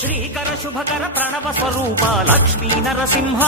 శ్రీకర శుభకర ప్రణవ స్వరూప లక్ష్మీ నరసింహ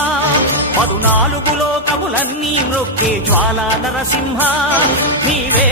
14 లోకములన్నీ మృక్కే జ్వాలా నరసింహ నీవే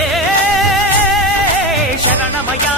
శరణమయా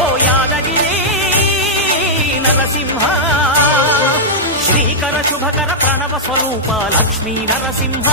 ఓ యాదగిరి నరసింహ శ్రీకర శుభకర ప్రణవ స్వరూప లక్ష్మీ నరసింహ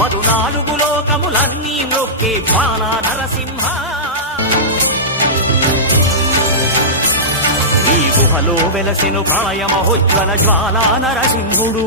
14 లోకములన్నీ మృక్కే జ్వాలా నరసింహ ఈ గుహలో వెలసెను ప్రళయ మహోజ్వల జ్వాలా నరసింహుడు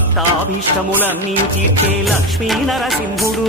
భక్తాభీష్టములన్నీ తీర్చే లక్ష్మీ నరసింహుడు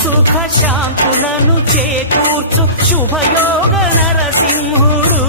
సుఖ శాంతులను చేకూర్చు శుభయోగ నరసింహుడు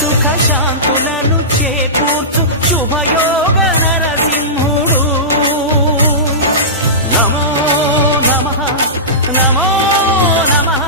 సుఖ శాంతులను చేకూర్చు శుభయోగ నరసింహుడు నమో నమః నమో నమః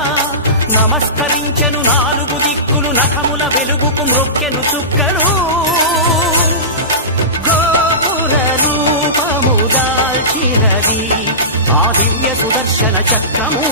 నమస్కరించెను 4 దిక్కులు నఖముల వెలుగుకు మ్రొక్కెను చుక్కలు గోపుర రూపము దాల్చినది ఆ దివ్య సుదర్శన చక్రము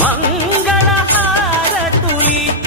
మంగళ హారతులిచ్చినది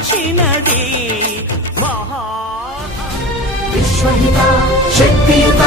విశ్వహిత శక్తియుత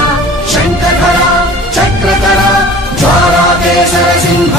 శంకర చక్రధర జ్వాలాకేశర సింహ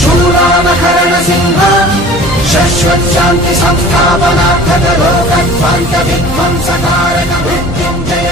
శూలానకరణ సింహ శాశ్వత శాంతి సంస్థాపనార్థక లోకధ్వంస విధ్వంసకారక మృత్యుంజయ